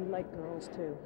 We like girls too.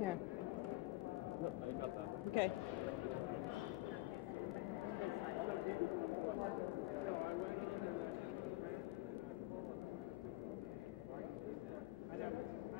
Yeah. I got that. Okay.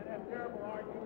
I'd have terrible arguments.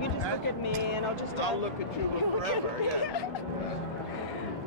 You just look at me and I'll just... I'll look at you forever, yeah.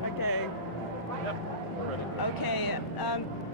Okay. Yep, we're ready. Okay,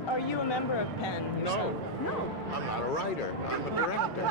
are you a member of PEN? No. No. I'm not a writer. I'm a director.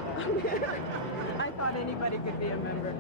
I thought anybody could be a member.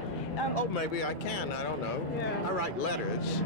Oh, maybe I can. I don't know. Yeah. I write letters.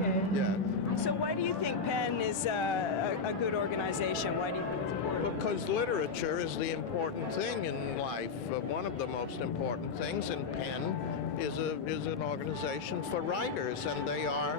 Okay. Yeah. So why do you think PEN is a good organization? Why do you think it's important? Because literature is the important thing in life. One of the most important things, and PEN is an organization for writers, and they are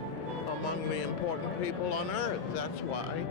among the important people on earth. That's why.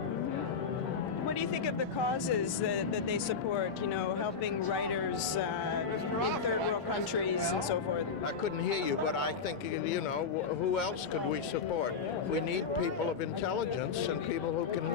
What do you think of the causes that they support, you know, helping writers in third world countries and so forth? I couldn't hear you, but I think, you know, who else could we support? We need people of intelligence and people who can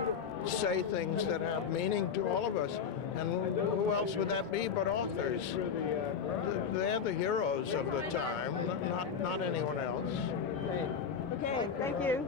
say things that have meaning to all of us. And who else would that be but authors? They're the heroes of the time, not anyone else. Right. Okay, thank you.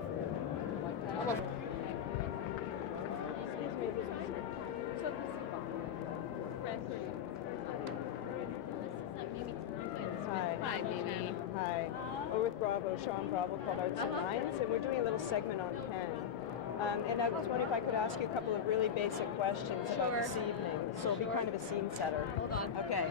Hi, baby. Hi. We're with Bravo, Sean Bravo, called Arts and Minds, and we're doing a little segment on PEN. And I was wondering if I could ask you a couple of really basic questions about this evening. So it'll be kind of a scene setter. Hold on. Okay.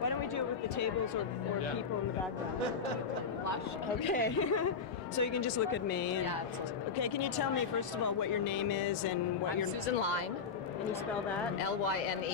Why don't we do it with the tables or people in the background? Blush. Okay. So you can just look at me. And, Yeah. Okay, can you tell me, first of all, what your name is and what I'm your... Susan Lyne, Can you spell that? Lyne,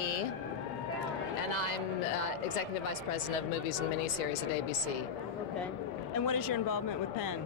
and I'm Executive Vice President of Movies and Miniseries at ABC. Okay. And what is your involvement with PEN?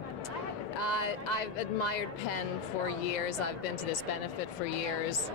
I've admired PEN for years. I've been to this benefit for years.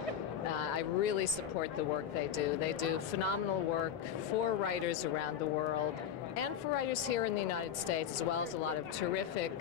I really support the work they do. They do phenomenal work for writers around the world and for writers here in the United States, as well as a lot of terrific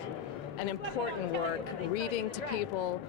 and important work, reading to people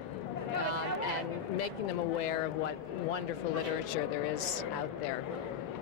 and making them aware of what wonderful literature there is out there.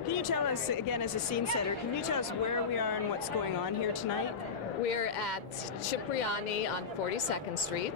Can you tell us, again, as a scene setter, can you tell us where we are and what's going on here tonight? We're at Cipriani on 42nd Street.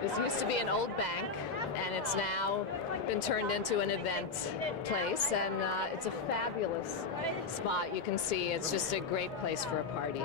This used to be an old bank, and it's now been turned into an event place, and it's a fabulous spot. You can see it's just a great place for a party.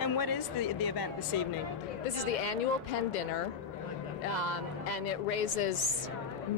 And what is the event this evening? This is the annual PEN dinner, and it raises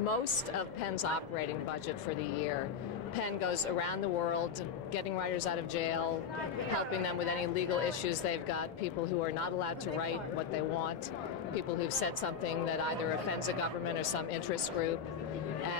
most of PEN's operating budget for the year. PEN goes around the world getting writers out of jail, helping them with any legal issues they've got, people who are not allowed to write what they want, people who've said something that either offends a government or some interest group.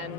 And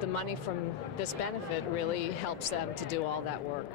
the money from this benefit really helps them to do all that work.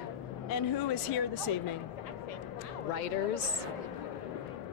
And who is here this evening? Writers,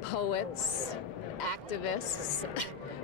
poets, activists,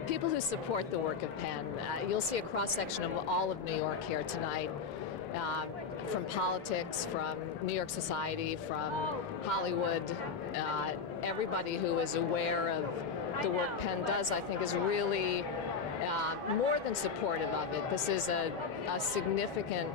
people who support the work of PEN. You'll see a cross-section of all of New York here tonight, from politics, from New York society, from Hollywood. Everybody who is aware of the work PEN does, I think, is really more than supportive of it. This is a significant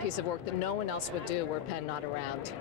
piece of work that no one else would do were PEN not around.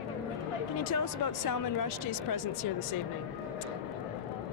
Can you tell us about Salman Rushdie's presence here this evening?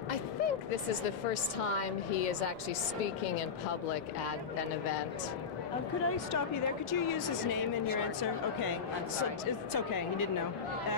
I think this is the first time he is actually speaking in public at an event. Could I stop you there? Could you use his name in your answer? Okay, it's okay. You didn't know.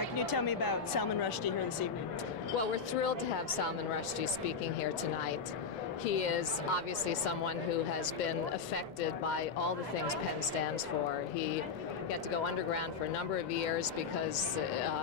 Can you tell me about Salman Rushdie here this evening? Well, we're thrilled to have Salman Rushdie speaking here tonight. He is obviously someone who has been affected by all the things PEN stands for. He had to go underground for a number of years because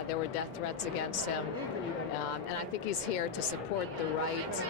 there were death threats against him. And I think he's here to support the right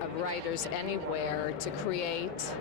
of writers anywhere to create,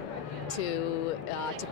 to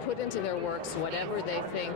put into their works whatever they think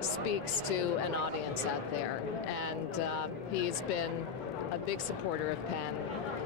speaks to an audience out there. And he's been a big supporter of PEN.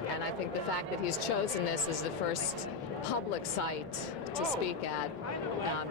And I think the fact that he's chosen this as the first public site to speak at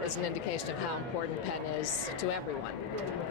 is an indication of how important PEN is to everyone.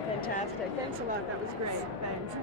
Fantastic. Thanks a lot. That was great. Thanks.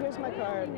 Here's my card.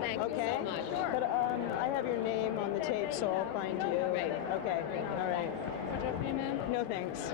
Thank Okay. you so much. But I have your name on the tape, so I'll find you. Great. Okay. All right. Would you have me, ma'am? No thanks.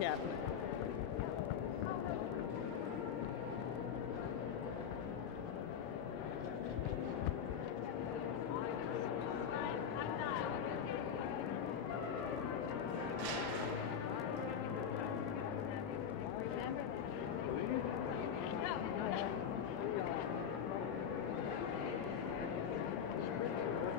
Yeah.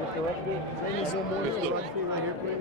Mr. Rushdie? Mr. Rushdie right here, please.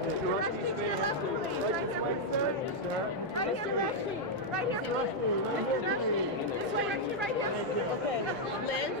Mr. Rushdie, stay right here, Rushdie. Right here, Mr. Rushdie. This way, right here. Okay. Liz?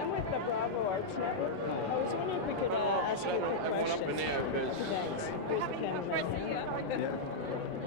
I'm with the Bravo Arts Network. I was wondering if we could ask you a quick question. Thanks. Here's the camera.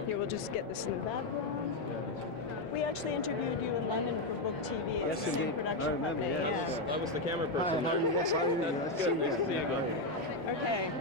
Here, we'll just get this in the background. We actually interviewed you in London for Book TV. It's the same production company. Yes. That was the camera person. Yes, I That's good. Nice to see you again. Okay.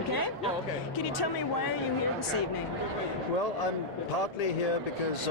Okay? Oh, okay. Can you tell me why are you here this evening? Well, I'm partly here because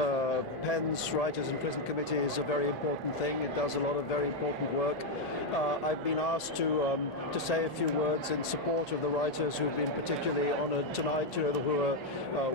PEN's Writers in Prison Committee is a very important thing. It does a lot of very important work. I've been asked to say a few words in support of the writers who've been particularly honored tonight, who are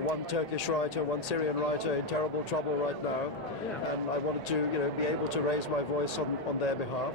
one Turkish writer, one Syrian writer in terrible trouble right now. And I wanted to be able to raise my voice on their behalf.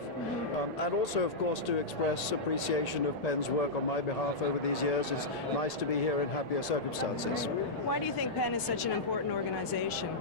And also, of course, to express appreciation of PEN's work on my behalf over these years. It's nice to be here in happier circumstances. Why do you think PEN is such an important organization?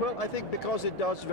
Well, I think because it does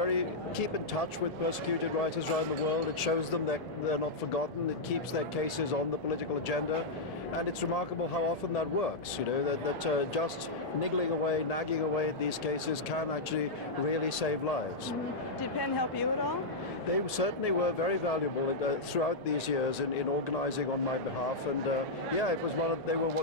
keep in touch with persecuted writers around the world. It shows them that they're not forgotten. It keeps their cases on the political agenda. And it's remarkable how often that works, that just nagging away at these cases can actually really save lives. Did PEN help you at all? They certainly were very valuable throughout these years in organizing on my behalf. And it was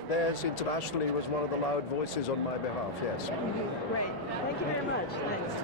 theirs internationally was one of the loud voices on my behalf, yes. Great. Thank you very much. Thanks.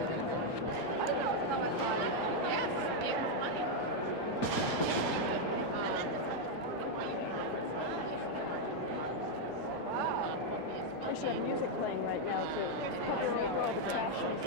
I should have music playing right now too. Copyright all the captions.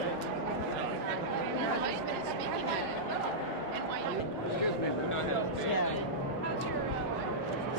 Yeah.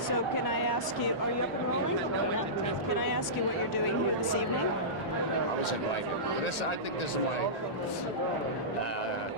So can I ask you, are you up and rolling? Can I ask you what you're doing here this evening? I was invited. I think this is my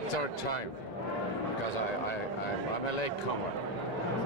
third time because I'm a latecomer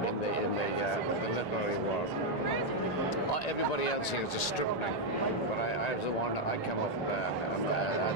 in the literary world. Everybody else here is a stripling, but I was the one that I came up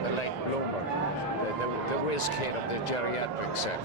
the late bloomer, the whiz kid of the geriatric set.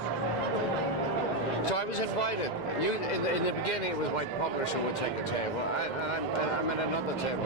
So I was invited. In the beginning, it was my publisher would take a table. I'm at another table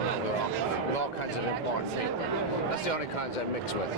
with all kinds of important people. That's the only kinds I mix with.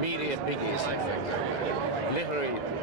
Media biggies, I think.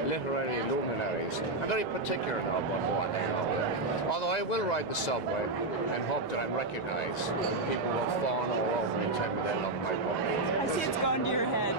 Literary luminaries. I'm very particular about what I know. Although I will ride the subway and hope that I'm recognized. People will fawn all over me and tell me they love my book. I see it's gone to your head.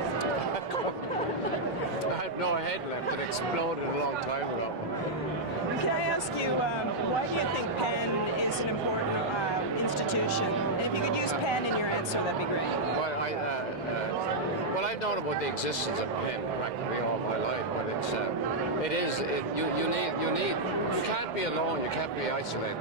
I have no head left. It exploded a long time ago. Can I ask you, why do you think PEN is an important institution? And if you could use PEN in your answer, that'd be great. Well, I've known about the existence of PEN practically all my life, but you can't be alone, you can't be isolated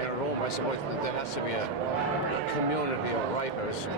in a room. I suppose there has to be a community of writers,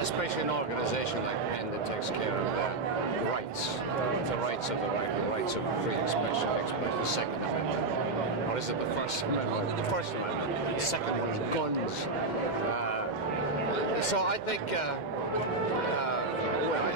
especially an organization like PEN that takes care of rights, the rights of the writer, the rights of free expression, the Second Amendment. Or is it the First Amendment? The First Amendment. The second one is guns. So I think,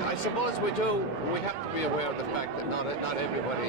I suppose we have to be aware of the fact that not everybody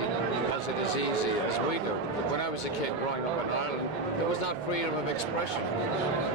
has it as easy as we do. When I was a kid growing up in Ireland, there was not freedom of expression.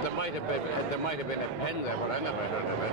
There might have been a pen there, but I never heard of it.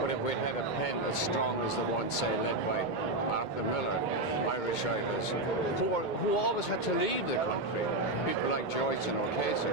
But if we'd had a pen as strong as the one, say, led by Arthur Miller, Irish writers, who always had to leave the country, people like Joyce and O'Casey.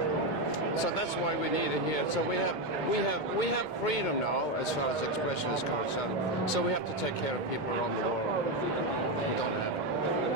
So that's why we need it here. So we have freedom now as far as expression is concerned. So we have to take care of people around the world who don't have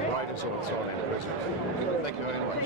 writers who are thrown in prison. Thank you very much.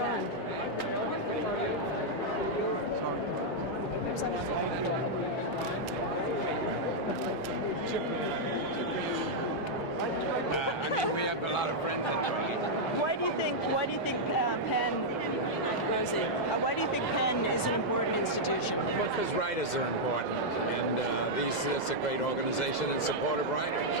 Because writers are important, and it's a great organization in support of writers,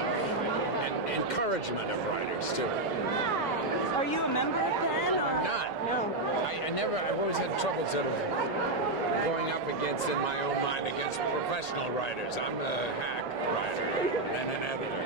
and encouragement of writers, too. Are you a member of PEN? Or? Not. No. I've always had trouble sort of going up against, in my own mind, against professional writers. I'm a hack writer and an editor.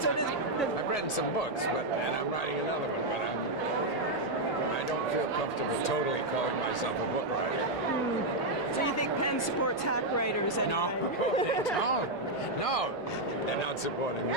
So I've written some books, and I'm writing another one, but I don't feel comfortable totally calling myself a book writer. So you think PEN supports hack writers anyway? No, they're not supporting me.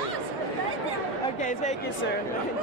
Okay, thank you, sir. Thank you.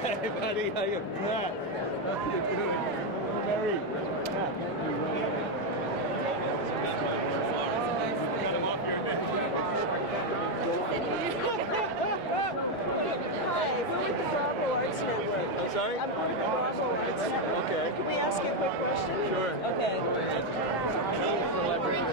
Hey, buddy, how you doing? Mary. I'm sorry? I'm part of the Bravo Arts Network. Okay. Can we ask you a quick question? Sure. Okay.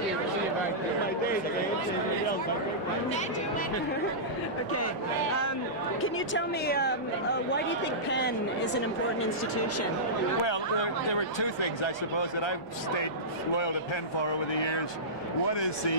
See you back there. My days, Okay. Can you tell me why do you think PEN is an important institution? Well, there were two things, I suppose, that I've stayed loyal to PEN for over the years. One is the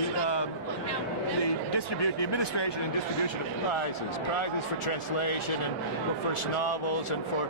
administration and distribution of prizes for translation and for first novels and for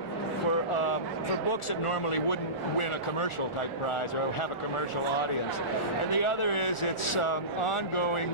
books that normally wouldn't win a commercial type prize or have a commercial audience. And the other is its ongoing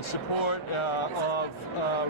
support of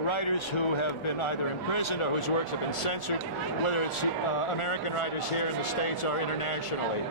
writers who have been either imprisoned or whose works have been censored, whether it's American writers here in the States or internationally.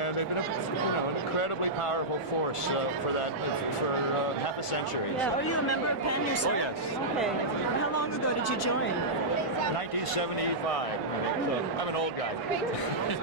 And they've been an incredibly powerful powerful force for that for half a century. Yeah. Are you a member of PEN yourself? Oh, yes. Okay. How long ago did you join? 1975. So I'm an old guy.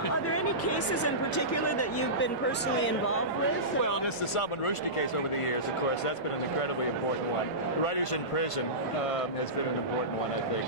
Are there any cases in particular that you've been personally involved with? Well, just the Salman Rushdie case over the years, of course, that's been an incredibly important one. Writers in Prison has been an important one, I think.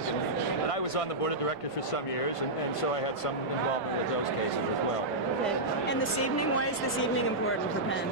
And I was on the board of directors for some years, and so I had some involvement with those cases as well. Okay. And this evening, why is this evening important for PEN?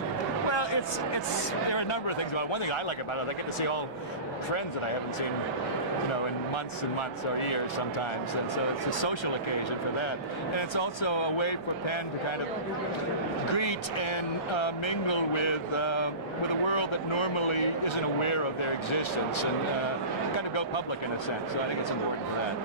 Well, there are a number of things about it. One thing I like about it, I get to see all friends that I haven't seen, in months and months or years sometimes, and so it's a social occasion for that. And it's also a way for PEN to kind of greet and mingle with a world that normally isn't aware of their existence, and kind of go public in a sense. So I think it's important for that.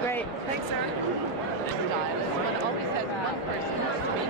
Great. Thanks, sir. One always has one person speak.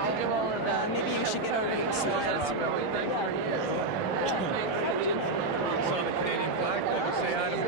I'll do all of that. Maybe you should get over to slides. Saw the Canadian flag. Did you say Adam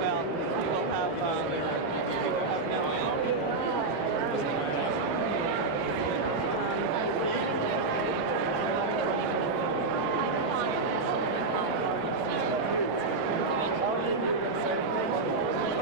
Well, we will have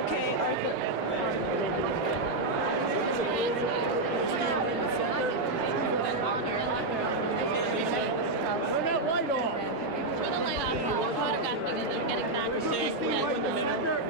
okay,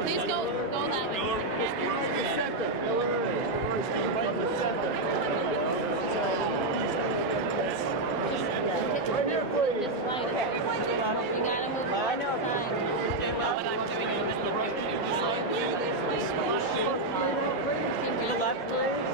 Please go that way. You gotta move to the side. well, what I'm doing is the to the left, please.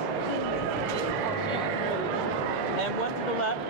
And one to the left.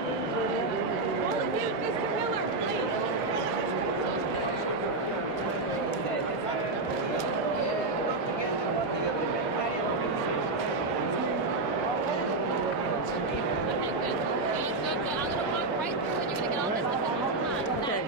All of you, Mr. Miller, please. I'm gonna walk right through and you're gonna get all this stuff. Come on. Okay.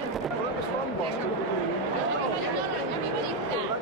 Everybody's back.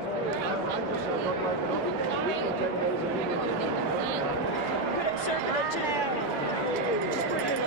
Put it circulate to now. Just put it in.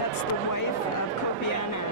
That's the wife of Kofi Annan.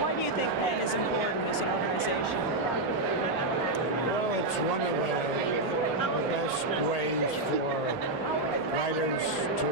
Why do you think PEN is important as an organization? Well, it's one of the best ways for writers to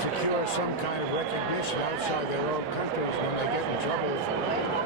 secure some kind of recognition outside their own countries when they get in trouble,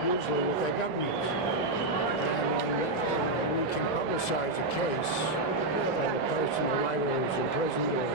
usually with their governments. And we can publicize a case that a person, a writer who's imprisoned or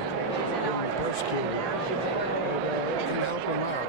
persecuted, it can help them out.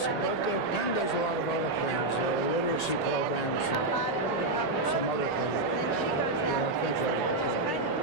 But PEN does a lot of other things, literacy programs, and some other things.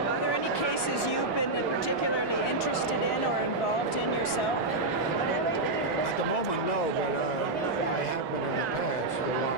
Are there any cases you've been particularly interested in or involved in yourself? At the moment, no, but I have been in the past a lot.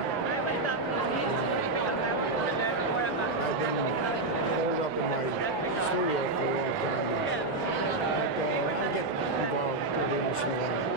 I've been holed up in my studio for a long time. But I get involved pretty once in a while.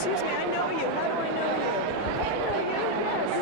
Excuse me, I know you. How do I know you? I know you. Yes.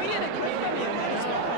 We had a communion. That's why.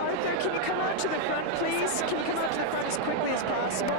Arthur, can you come out to the front, please? Can you come out to the front as quickly as possible?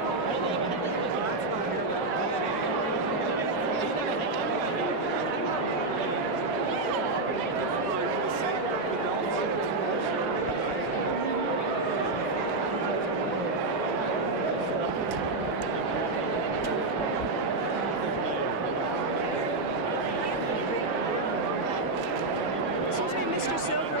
Excuse me, Mr. Silver.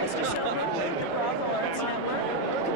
Mr. Silver, the Bravo Arts Network.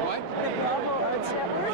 What? The Bravo Arts Network.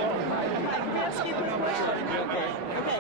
Can we ask you a quick question? Okay. Okay.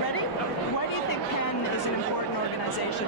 Ready? Why do you think PEN is an important organization?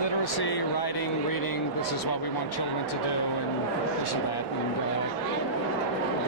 Literacy, writing, reading, this is what we want children to do, and this and that, and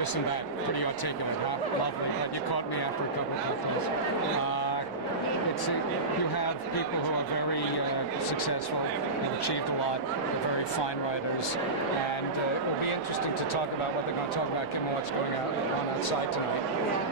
this and that. Pretty articulate, huh? Lovely. But you caught me after a couple of couples. You have people who are very successful, have achieved a lot, they're very fine writers, and it will be interesting to talk about what they're going to talk about given what's going on outside tonight,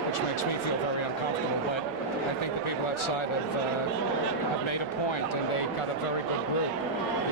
which makes me feel very uncomfortable. But I think the people outside have made a point, and they've got a very good group,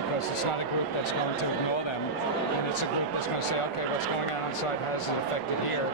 because it's not a group that's going to ignore them, and it's a group that's going to say, okay, what's going on outside has an effect here,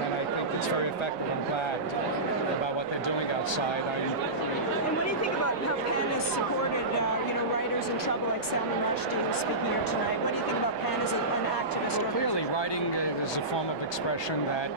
and I think it's very effective. I'm glad about what they're doing outside. And what do you think about how PEN has supported, writers in trouble like Salman Rushdie, who's speaking here tonight? What do you think about PEN as an activist? Well, clearly, writing is a form of expression that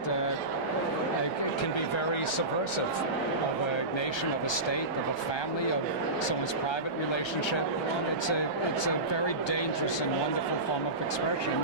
can be very subversive of a nation, of a state, of a family, of someone's private relationship. And it's a very dangerous and wonderful form of expression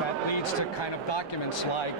that leads to kind of documents like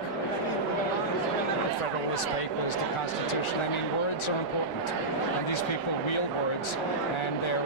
the Federalist Papers, the Constitution. I mean, words are important, and these people wield words, and they're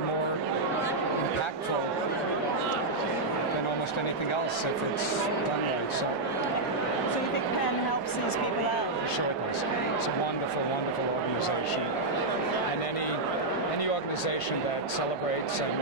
more impactful than almost anything else if it's done right. So you think PEN helps these people out? Sure it does. It's a wonderful, wonderful organization, and any organization that celebrates and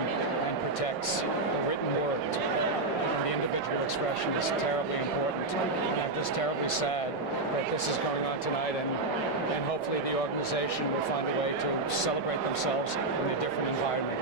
protects the written word, the individual expression, is terribly important. And I'm just terribly sad that this is going on tonight, and hopefully the organization will find a way to celebrate themselves in a different environment.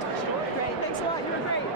Great, thanks a lot. You were great.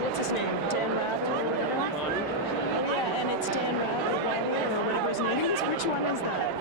What's his name? Dan Rather or whatever? Yeah, and it's Dan Rather or whatever his name is. Which one is that?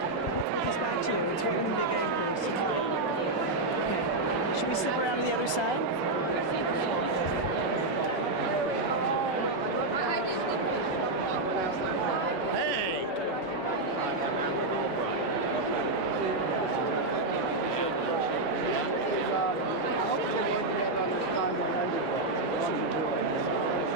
It's back to you. It's right in the big anchors. Okay. Should we slip around to the other side?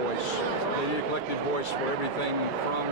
voice. They need a collective voice for everything from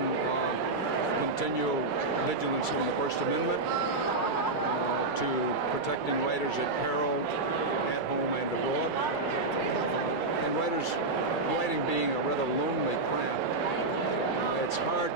continual vigilance on the First Amendment to protecting writers at peril at home and abroad. And writing being a rather lonely craft, it's hard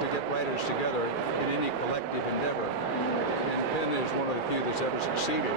to get writers together in any collective endeavor. And PEN is one of the few that's ever succeeded.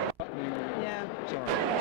Yeah.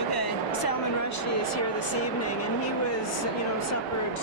Okay. Salman Rushdie is here this evening, and he was, suffered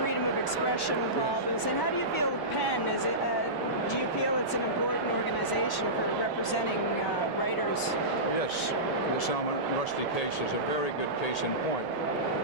freedom of expression problems. And how do you feel PEN? Do you feel it's an important organization for representing writers? Yes. The Salman Rushdie case is a very good case in point,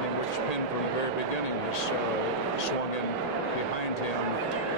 in which PEN from the very beginning has swung in behind him,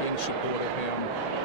in support of him,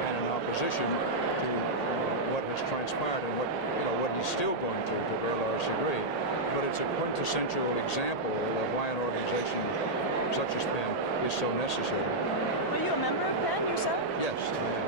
and in opposition to what has transpired and what he's still going through to a very large degree. But it's a quintessential example of why an organization such as PEN is so necessary. Are you a member of PEN yourself? Yes, I am.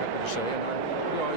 Happy to say it.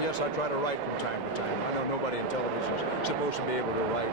Yes, I try to write from time to time. I know nobody in television is supposed to be able to write,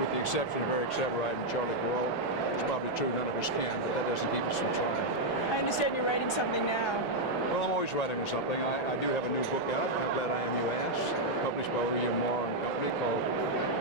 with the exception of Eric Severide and Charlie Perrault. It's probably true none of us can, but that doesn't keep us from trying. I understand you're writing something now. Well, I'm always writing on something. I do have a new book out, I'm glad I am you asked, published by William Morrow and Company, called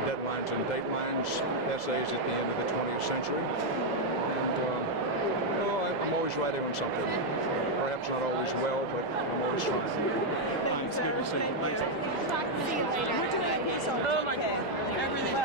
Deadlines and Datelines, Essays at the End of the 20th Century. And, I'm always writing on something. Perhaps not always well, but I'm always trying. Thank you, sir. See you later. We're doing a piece on everything.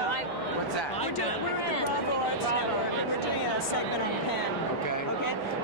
What's that? We're at the Bravo Arts Network, and we're doing a segment on PEN. Okay.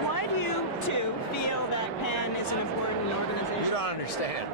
Why do you two feel that PEN is an important organization? You don't understand.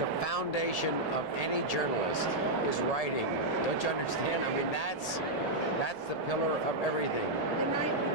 The foundation of any journalist is writing. Don't you understand? I mean, that's the pillar of everything.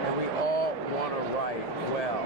And we all want to write well.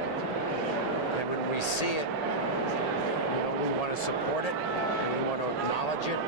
And when we see it, we want to support it, and we want to acknowledge it.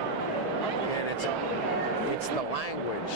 And it's the language.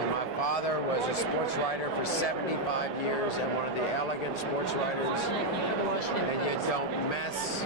And my father was a sports writer for 75 years and one of the elegant sports writers. And you don't mess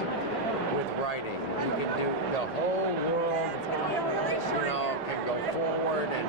with writing. You can do the whole world, can go forward and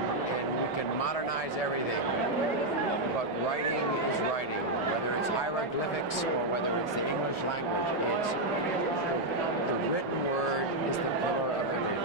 we can modernize everything. But writing is writing. Whether it's hieroglyphics or whether it's the English language, it's the written word is the pillar of everything.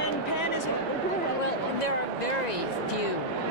And PEN is... Well, there are very few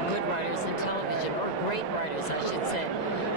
good writers in television, or great writers, I should say.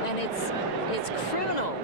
And it's criminal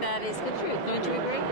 that is the truth. Don't you agree?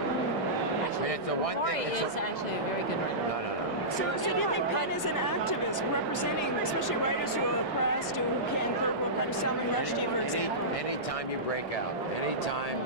Actually, it's the one thing. It's actually a very good writer. No. So do you think PEN is an activist representing, especially writers who are oppressed, who can't work, like Salman Rushdie, for example? Anytime you break out, anytime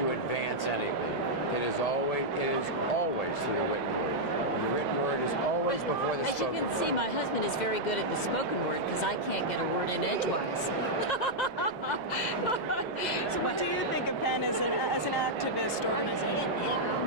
you advance anything, it is always through the written word. The written word is always before the spoken word. As you can see, my husband is very good at the spoken word because I can't get a word in edgewise. So what do you think of PEN as an activist organization?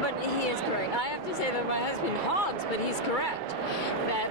But he is correct. I have to say that my husband hogs, but he's correct that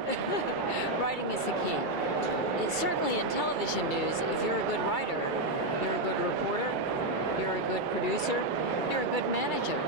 writing is the key. It's certainly in television news, if you're a good writer, you're a good reporter, you're a good producer, you're a good manager.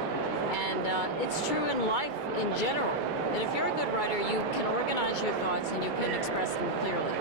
And it's true in life in general, that if you're a good writer, you can organize your thoughts and you can express them clearly.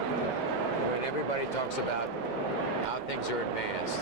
When everybody talks about how things are advanced,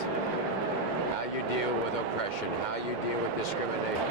how you deal with oppression, how you deal with discrimination.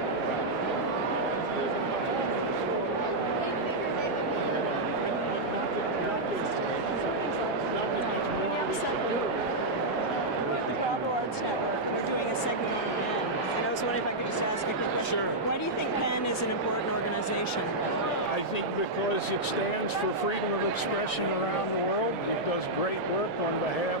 Because it stands for freedom of expression around the world. It does great work on behalf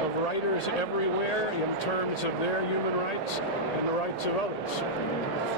of writers everywhere in terms of their human rights and the rights of others,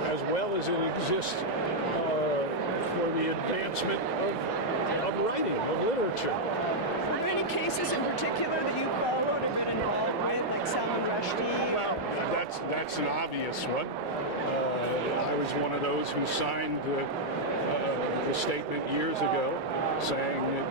as well as it exists for the advancement of writing, of literature. Are there any cases in particular that you followed and been involved with, like Salman Rushdie? Well, that's an obvious one. I was one of those who signed the statement years ago saying that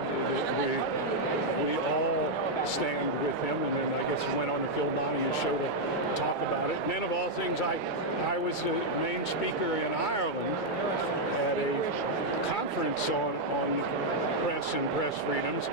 we all stand with him, and then I guess he went on the Phil Donahue show to talk about it. And then of all things, I was the main speaker in Ireland at a conference on press and press freedoms.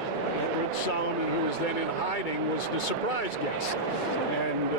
Edward Solomon, who was then in hiding, was the surprise guest. And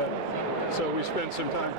so we spent some time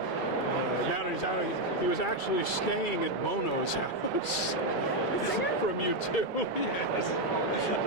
down in his house. He was actually staying at Bono's house. From you too. Yes.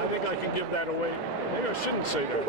I think I can give that away. Maybe I shouldn't say that.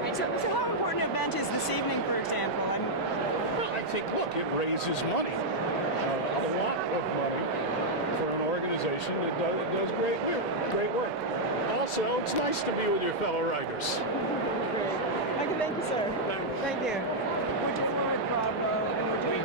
Right, so how important an event is this evening, for example? Well, I think, look, it raises money. A lot of money for an organization that does great work. Also, it's nice to be with your fellow writers. Great. Thank you, sir. Thank you. We're doing one with Bravo, and we're doing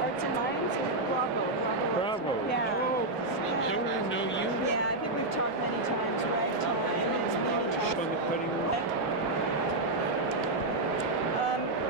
Arts and Minds with Bravo. Bravo. Yeah. Oh, don't I know you? Yeah, I think we've talked many times. Ragtime is many times. On the cutting room.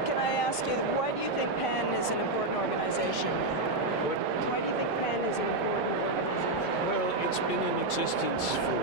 Can I ask you, why do you think PEN is an important organization? What? Why do you think PEN is an important organization? Well, it's been in existence for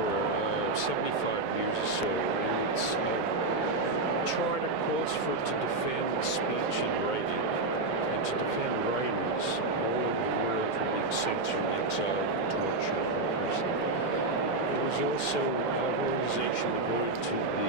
75 years or so, and its charter calls for it to defend speech and writing, and to defend writers all over the world from being censored, exiled, tortured, or prison. There was also an organization devoted to the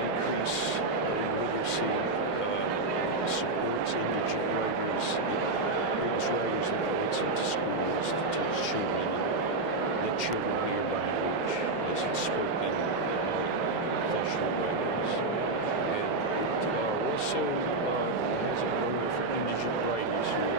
increase in literacy, supports indigent writers, brings writers and poets into schools to teach children, let children hear language as it's spoken, professional writers. And it also has a program for indigent writers who are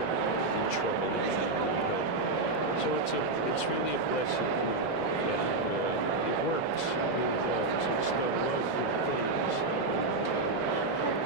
in trouble and need help. So it's really a blessed group, and it works. It's done a lot of good things.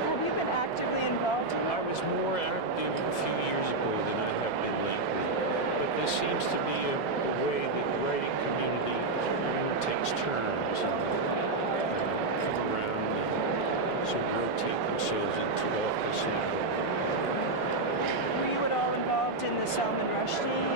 Have you been actively involved in I was more active a few years ago than I have been lately. But there seems to be a way that the writing community takes turns and come around and sort of rotate themselves into office. Were you at all involved in the Salman Rushdie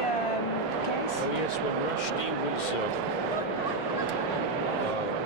case? Oh yes, when Rushdie was,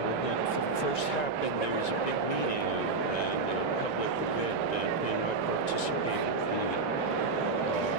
when that first happened, there was a big meeting and a public event, and I participated in it.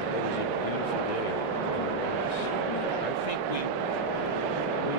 It was a beautiful day. I think we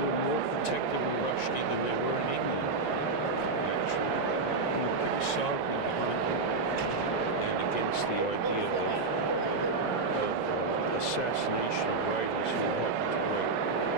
were more protective of Rushdie than they were in England, actually. We were pretty solidly behind him and against the idea of assassination of writers who happened to write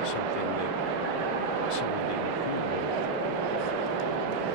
something that somebody didn't approve of.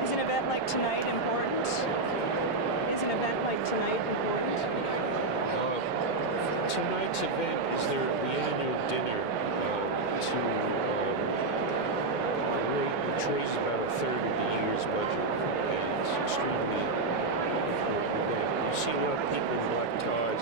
Is an event like tonight important? Is an event like tonight important? Tonight's event is the annual dinner to which raises about a third of the year's budget, and it's extremely important event. You see a lot of people in black ties.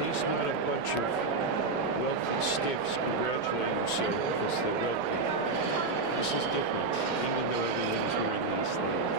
These are not a bunch of wealthy stiffs congratulating themselves because they're wealthy. This is different, even though everyone's wearing these things.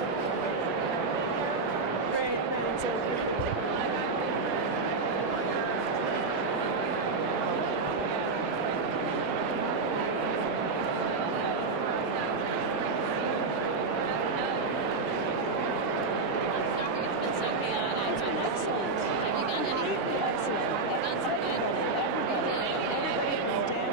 Great, thanks.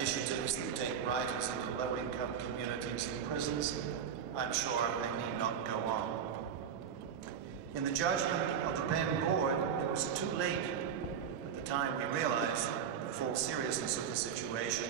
Initiatives that take writers into low-income communities and prisons, I'm sure I need not go on. In the judgment of the PEN board, it was too late at the time we realized the full seriousness of the situation,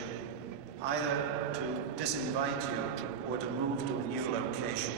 either to disinvite you or to move to a new location.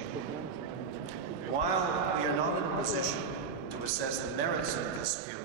While we are not in a position to assess the merits of the dispute,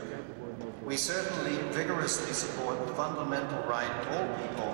we certainly vigorously support the fundamental right of all people,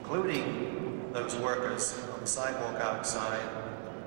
including those workers on the sidewalk outside,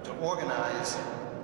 to organize,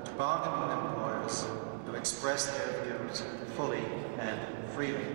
to bargain with employers, to express their views fully and freely.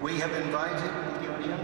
We have invited the union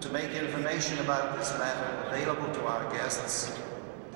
to make information about this matter available to our guests.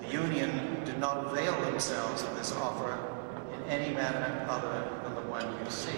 The union did not avail themselves of this offer in any manner other than the one you see.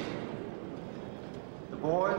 The board,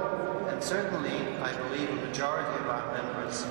and certainly I believe a majority of our members,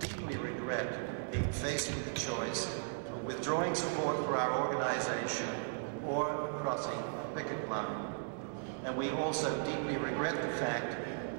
deeply regret being faced with the choice of withdrawing support for our organization or crossing a picket line. And we also deeply regret the fact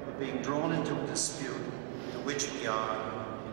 of being drawn into a dispute to which we are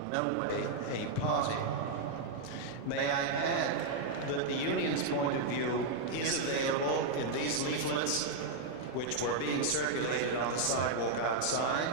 in no way a party. May I add that the union's point of view is available in these leaflets, which were being circulated on the sidewalk outside.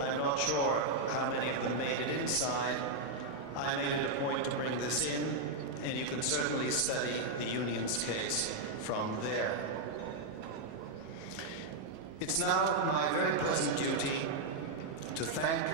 I'm not sure how many of them made it inside. I made it a point to bring this in, and you can certainly study the union's case from there. It's now my very pleasant duty to thank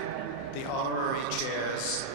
the honorary chairs,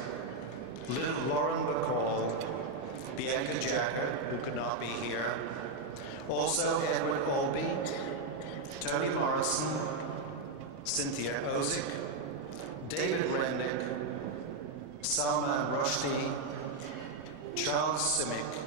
Liv Lauren McCall, Bianca Jacker, who could not be here, also Edward Albee, Toni Morrison, Cynthia Ozick, David Rennick, Salman Rushdie, Charles Simic,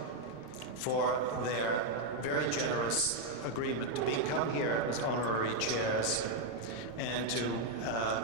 for their very generous agreement to become here as honorary chairs and to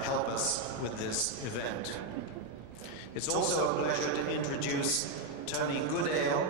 help us with this event. It's also a pleasure to introduce Tony Goodale,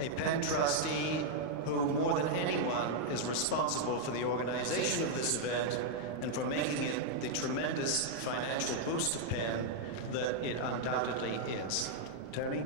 a PEN trustee who more than anyone is responsible for the organization of this event and for making it the tremendous financial boost to PEN that it undoubtedly is. Tony?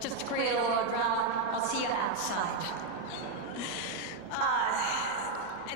Just to create a little drama. I'll see you outside.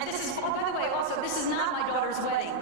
And this is, oh, by the way, also, this is not my daughter's wedding.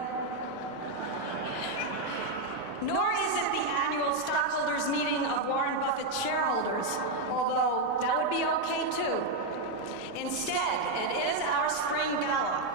Nor is it the annual stockholders meeting of Warren Buffett shareholders, although that would be okay too. Instead, it is our spring gala.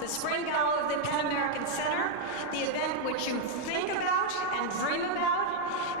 The spring gala of the PEN American Center, the event which you think about and dream about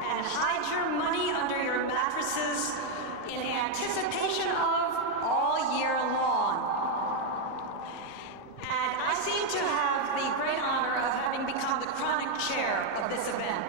and hide your money under your mattresses in anticipation of all year long. And I seem to have the great honor of having become the chronic chair of this event.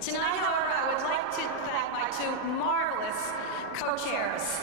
Tonight, however, I would like to thank my two marvelous co-chairs.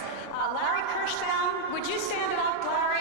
Larry Kirschbaum, would you stand up, Larry?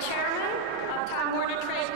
Chairman of Time Warner Trade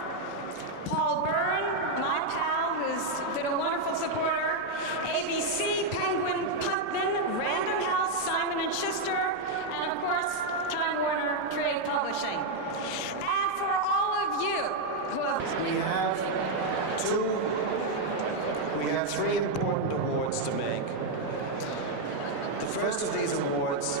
first of these awards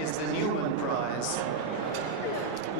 is the Newman Prize,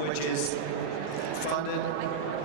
which is funded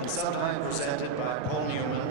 and sometimes presented by Paul Newman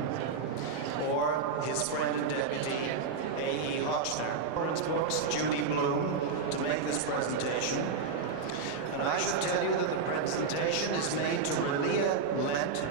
or his friend and deputy, A.E. Hochner. Lawrence Books, Judy Bloom, to make this presentation. And I should tell you that the presentation is made to Relia Lent,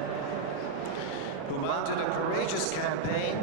who mounted a courageous campaign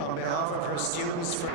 on behalf of her students.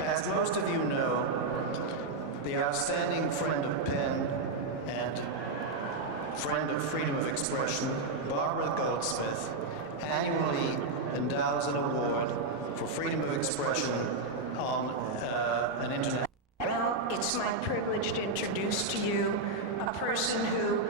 As most of you know, the outstanding friend of PEN and friend of freedom of expression, Barbara Goldsmith, annually endows an award for freedom of expression on an international. Well, it's my privilege to introduce to you a person who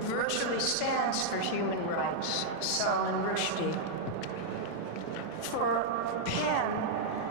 virtually stands for human rights, Salman Rushdie. For PEN,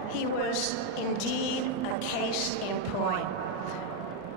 he was indeed a case in point.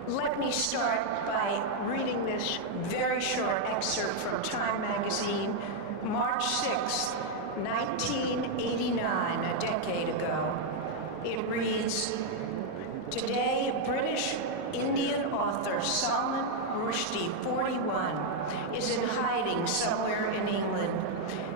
Let me start by reading this very short excerpt from Time magazine, March 6, 1989, a decade ago. It reads, "Today, British Indian author Salman Rushdie, 41, is in hiding somewhere in England.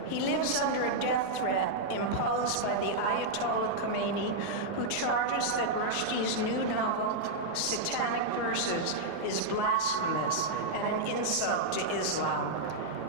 He lives under a death threat imposed by the Ayatollah Khomeini, who charges that Rushdie's new novel, Satanic Verses, is blasphemous and an insult to Islam.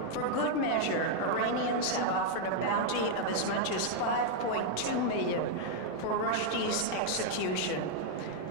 For good measure, Iranians have offered a bounty of as much as $5.2 million for Rushdie's execution.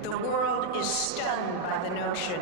The world is stunned by the notion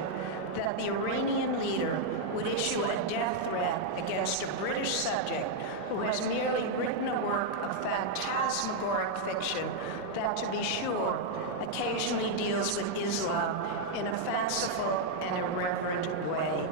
that the Iranian leader would issue a death threat against a British subject who has merely written a work of phantasmagoric fiction that, to be sure, occasionally deals with Islam in a fanciful and irreverent way."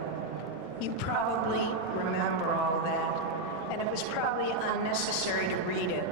You probably remember all that, and it was probably unnecessary to read it.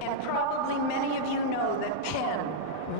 And probably many of you know that PEN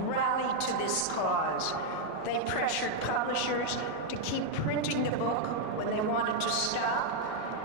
rallied to this cause. They pressured publishers to keep printing the book when they wanted to stop,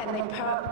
and they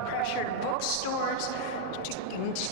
pressured bookstores to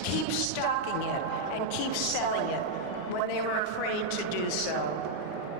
keep stocking it and keep selling it when they were afraid to do so.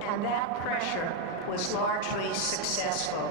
And that pressure was largely successful.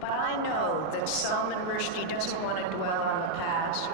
But I know that Salman Rushdie doesn't want to dwell on the past,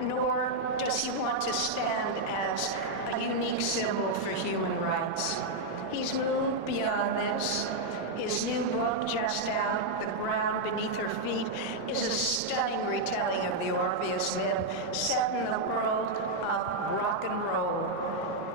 nor does he want to stand as a unique symbol for human rights. He's moved beyond this. His new book, just out, The Ground Beneath Her Feet, is a stunning retelling of the Orpheus myth set in the world of rock and roll.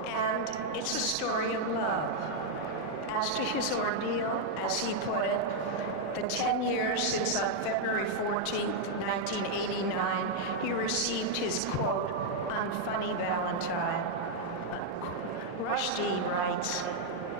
And it's a story of love. As to his ordeal, as he put it, the 10 years since on February 14, 1989, he received his, quote, unfunny Valentine. Rushdie writes,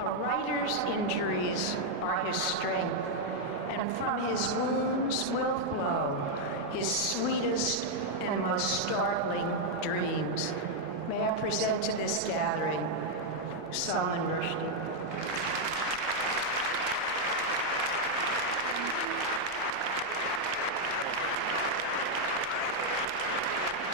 "A writer's injuries are his strength, and from his wounds will flow his sweetest and most startling dreams." May I present to this gathering Salman Rushdie.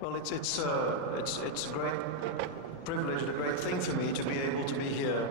Well, it's a great privilege and a great thing for me to be able to be here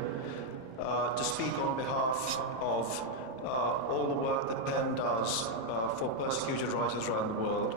to speak on behalf of all the work that PEN does for persecuted writers around the world,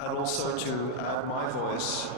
and also to add my voice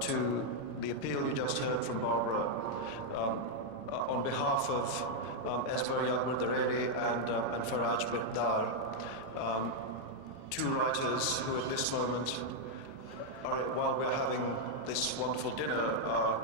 to the appeal you just heard from Barbara on behalf of Esber Yagmurdereli and Faraj Birqdar, two writers who at this moment, while we're having this wonderful dinner, are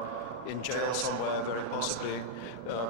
in jail somewhere, very possibly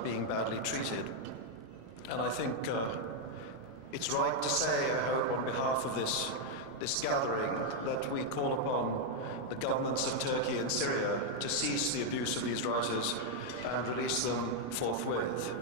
being badly treated. And I think it's right to say, I hope, on behalf of this gathering, that we call upon the governments of Turkey and Syria to cease the abuse of these writers and release them forthwith.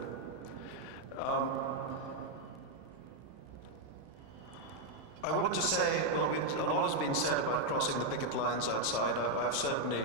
I want to say, well, a lot has been said about crossing the picket lines outside. I've certainly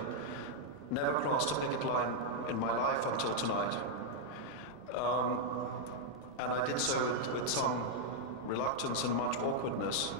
never crossed a picket line in my life until tonight. And I did so with some reluctance and much awkwardness.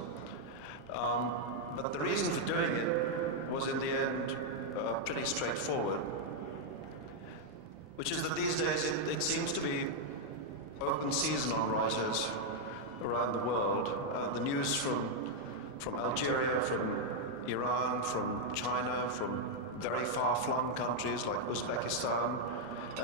But the reason for doing it was in the end pretty straightforward, which is that these days it seems to be open season on writers around the world. The news from Algeria, from Iran, from China, from very far-flung countries like Uzbekistan,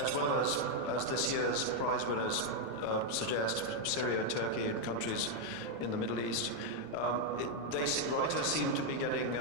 as well as this year's prize winners suggest, Syria, Turkey, and countries in the Middle East. Writers seem to be getting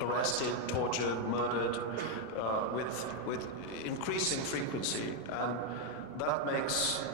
arrested, tortured, murdered with increasing frequency, and that makes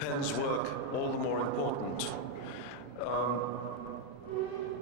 PEN's work all the more important.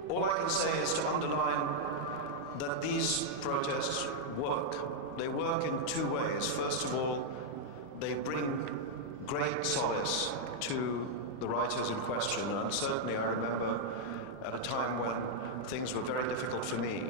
All I can say is to underline that these protests work. They work in two ways. First of all, they bring great solace to the writers in question, and certainly I remember at a time when things were very difficult for me,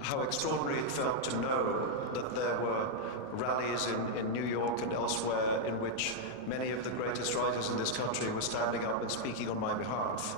how extraordinary it felt to know that there were rallies in New York and elsewhere in which many of the greatest writers in this country were standing up and speaking on my behalf.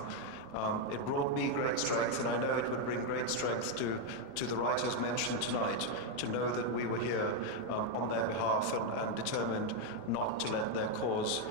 It brought me great strength, and I know it would bring great strength to the writers mentioned tonight to know that we were here on their behalf and determined not to let their cause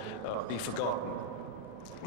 be forgotten.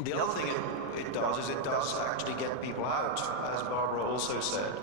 The other thing it does is it does actually get people out, as Barbara also said.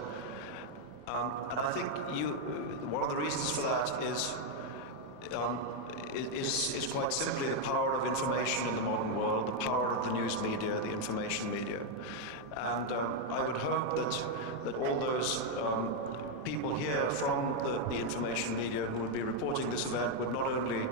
And I think one of the reasons for that is quite simply the power of information in the modern world, the power of the news media, the information media. And I would hope that all those people here from the information media who would be reporting this event would not only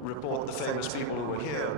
report the famous people who were here,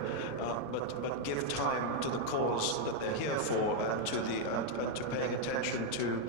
but give time to the cause that they're here for, and to paying attention to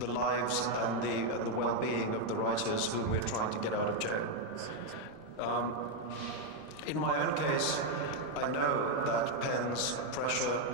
the lives and the well-being of the writers whom we're trying to get out of jail. In my own case, I know that PEN's pressure,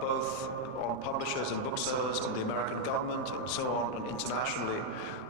both on publishers and booksellers, on the American government, and so on, and internationally,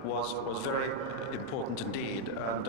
was very important indeed. And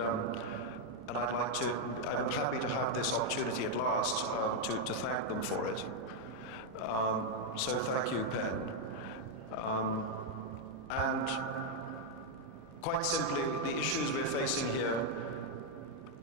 I'm happy to have this opportunity at last to thank them for it. So thank you, PEN. And quite simply, the issues we're facing here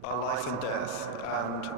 are life and death, and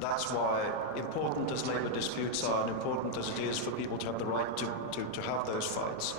that's why, important as labor disputes are, and important as it is for people to have the right to have those fights,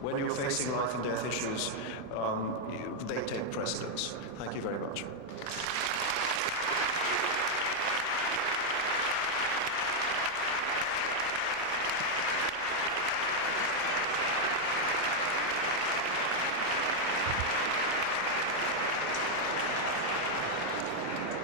when you're facing life and death issues, they take precedence. Thank you very much.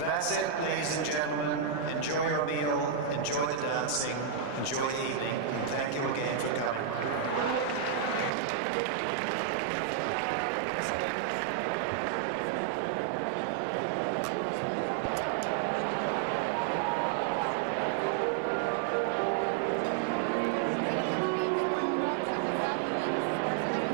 That's it, ladies and gentlemen. Enjoy your meal, enjoy the dancing, enjoy the evening, and thank you again.